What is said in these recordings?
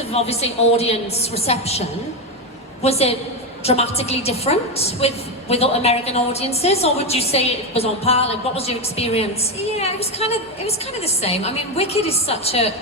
of obviously audience reception, was it dramatically different with American audiences, or would you say it was on par? Like, what was your experience? Yeah, it was kind of the same. I mean, Wicked is such an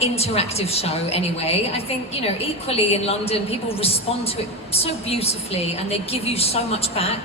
interactive show anyway. I think, you know, equally in London, people respond to it so beautifully and they give you so much back.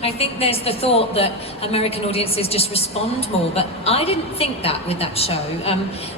I think there's the thought that American audiences just respond more, but I didn't think that with that show.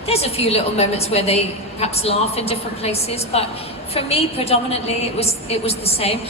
There's a few little moments where they perhaps laugh in different places, but for me, predominantly, it was the same.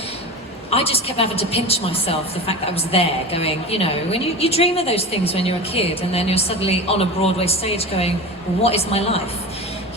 I just kept having to pinch myself, the fact that I was there going, you know, when you dream of those things when you're a kid, and then you're suddenly on a Broadway stage going, well, what is my life?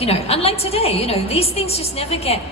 You know, unlike today, you know, these things just never get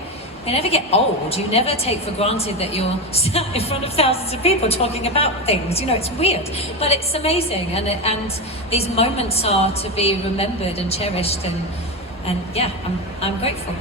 old. You never take for granted that you're sat in front of thousands of people talking about things. You know, it's weird, but it's amazing, and these moments are to be remembered and cherished, and yeah, I'm grateful.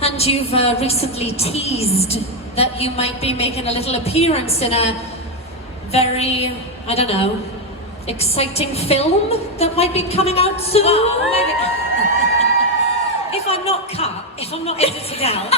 And you've recently teased that you might be making a little appearance in a very, I don't know, exciting film that might be coming out soon. Well, maybe. If I'm not edited out.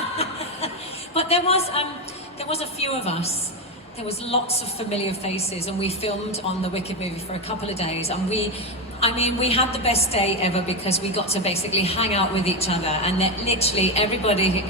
But there was a few of us. There was lots of familiar faces, and we filmed on the Wicked movie for a couple of days, and we had the best day ever because we got to basically hang out with each other, and that literally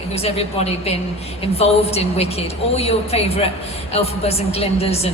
who's been involved in Wicked, all your favourite Elphabas and Glindas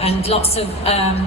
and lots of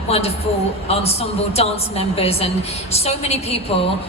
wonderful ensemble dance members, and so many people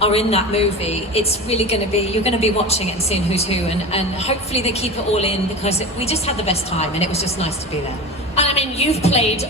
are in that movie. It's really you're going to be watching it and seeing who's who, and hopefully they keep it all in, because we just had the best time and it was just nice to be there. And I mean, you've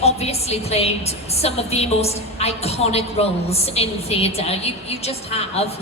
obviously played some of the most iconic roles in theatre. You just have.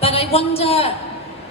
But I wonder,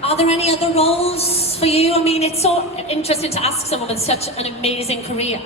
are there any other roles for you? I mean, it's so interesting to ask someone with such an amazing career,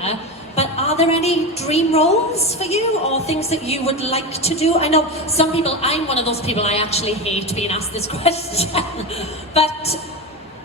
but are there any dream roles for you, or things that you would like to do? I know some people, I'm one of those people, I actually hate being asked this question. But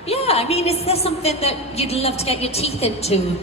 yeah, I mean, is there something that you'd love to get your teeth into?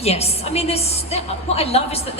Yes, I mean, what I love is that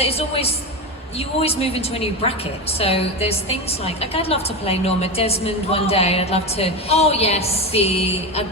you always move into a new bracket. So there's things like I'd love to play Norma Desmond one day. I'd love to. Oh yes. Be a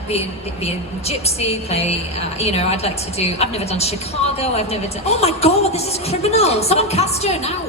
gypsy. Play. You know, I'd like to do. I've never done Chicago. I've never done. Oh my God, this is criminal. Someone cast her now.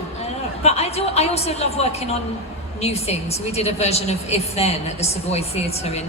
But I also love working on new things. We did a version of If Then at the Savoy Theatre in.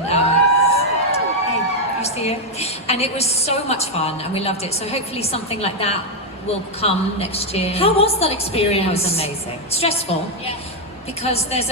And it was so much fun, and we loved it. So hopefully something like that will come next year. How was that experience? It was amazing. Stressful, yeah, because there's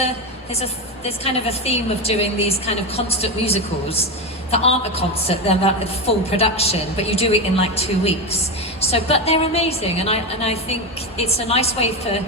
kind of a theme of doing these kind of concert musicals that aren't a concert, they're not a full production, but you do it in like 2 weeks. So, but they're amazing, and I think it's a nice way for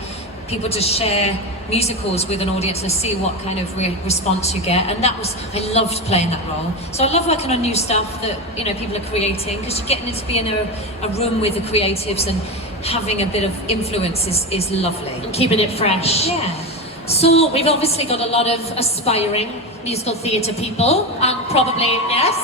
people to share musicals with an audience and see what kind of response you get. And I loved playing that role. So I love working on new stuff that, you know, people are creating, because you're getting to be in a room with the creatives and having a bit of influence is lovely. And keeping it fresh. Yeah. So we've obviously got a lot of aspiring musical theatre people, and probably, yes.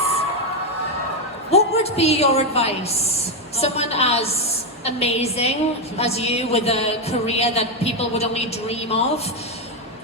What would be your advice? Someone as amazing as you, with a career that people would only dream of,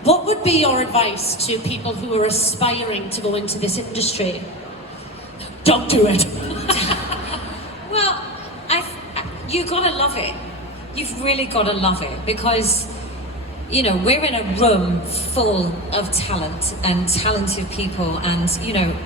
what would be your advice to people who are aspiring to go into this industry? Don't do it. Well, you gotta love it. You've really gotta love it, because, you know, we're in a room full of talent and talented people, and, you know,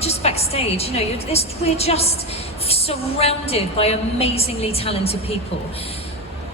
just backstage, you know, we're just surrounded by amazingly talented people.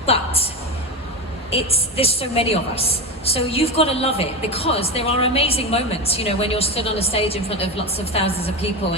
But there's so many of us. So you've got to love it, because there are amazing moments, you know, when you're stood on a stage in front of lots of thousands of people,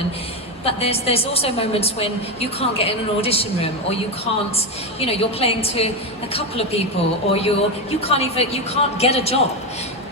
but there's also moments when you can't get in an audition room, or you can't, you know, you're playing to a couple of people, or you can't get a job.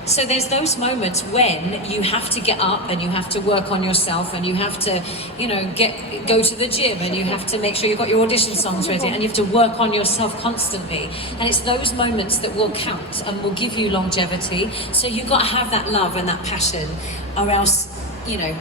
So there's those moments when you have to get up and you have to work on yourself, and you have to, you know, go to the gym, and you have to make sure you've got your audition songs ready, and you have to work on yourself constantly. And it's those moments that will count and will give you longevity. So you've got to have that love and that passion, or else, you know,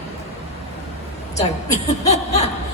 don't.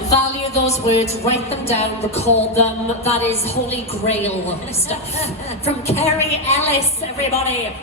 Value those words, write them down, record them. That is holy grail stuff. From Kerry, Ellis, everybody.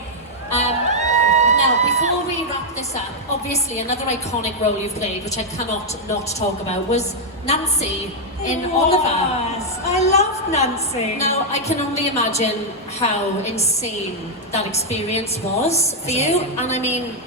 Now, before we wrap this up, obviously another iconic role you've played, which I cannot not talk about, was Nancy in Oliver. I loved Nancy. Now, I can only imagine how insane that experience was for you. And I mean,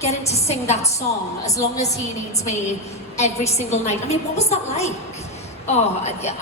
getting to sing that song, As Long As He Needs Me, every single night. I mean, what was that like? It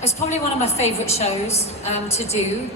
was probably one of my favourite shows to do,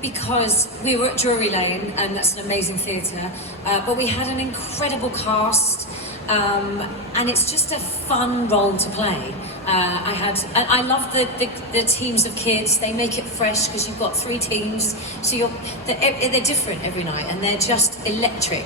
because we were at Drury Lane, and that's an amazing theatre, but we had an incredible cast, and it's just a fun role to play. I love the teams of kids. They make it fresh because you've got 3 teams, so they're different every night, and they're just electric.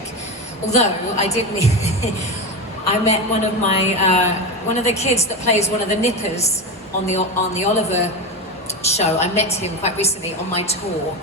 Although I did meet, I met one of the kids that plays one of the nippers on the Oliver show. I met him quite recently on my tour,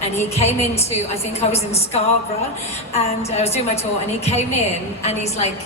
and he came into, I think I was in Scarborough, and I was doing my tour, and he came in, and he's like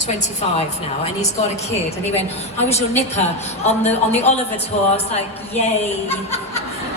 25 now, and he's got a kid, and he went, I was your nipper on the Oliver tour. I was like, yay,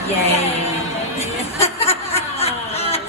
yay.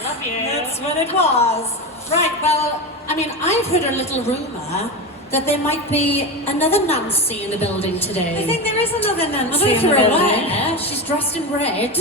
Love you. That's what it was. Right, well, I mean, I've heard a little rumour that there might be another Nancy in the building today. I think there is another Nancy. I don't know if you're aware, she's dressed in red.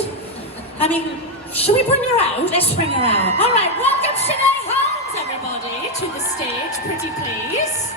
I mean, should we bring her out? Let's bring her out. All right, welcome Sinead Holmes, everybody, to the stage, pretty please.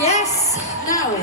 Yes, now,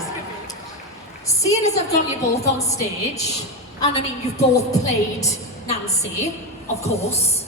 seeing as I've got you both on stage, and I mean, you've both played Nancy, of course.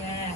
Yeah.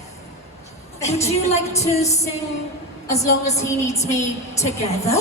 Would you like to sing As Long As He Needs Me together?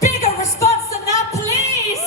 Bigger response than that, please!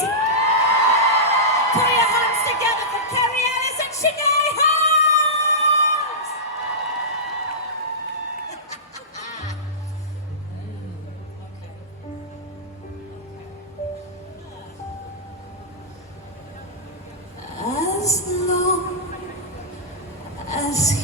Put your hands together for Kerry, Ellis and Sinead Holmes! As long as he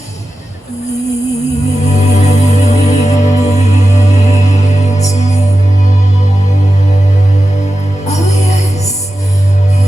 needs me. Oh yes,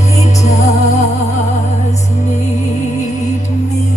he does need me.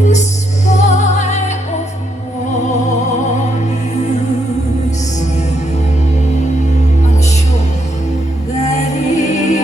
In spite of what you see, I'm sure that he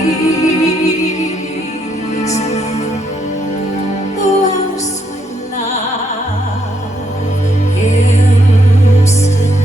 needs me. Those with love him still,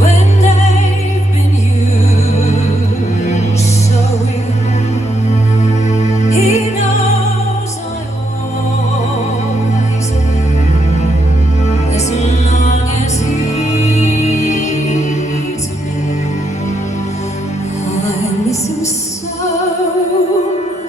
when they've been used so ill. He knows I always will, as long as he needs me. I miss him so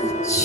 much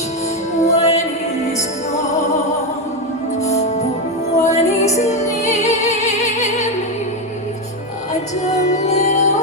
when he's gone, but when he's near me, I don't let on.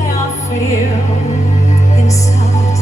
I feel inside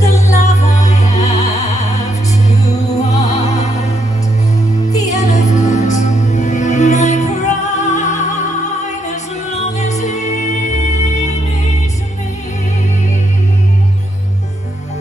the love I have to want, the elephant, my pride, as long as he needs me.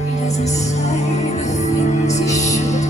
He doesn't say the things he should.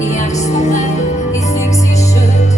He acts the way he thinks he should.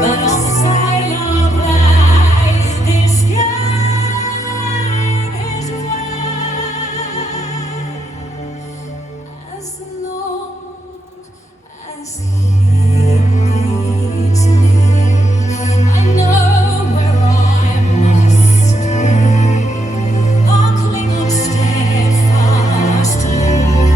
But on the side of life, this guy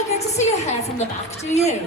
never get to see your hair from the back, do you?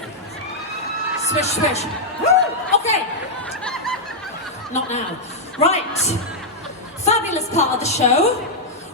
Swish, swish. Woo! Okay. Not now. Right. Fabulous part of the show.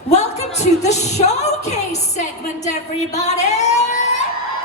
Welcome to the showcase segment, everybody!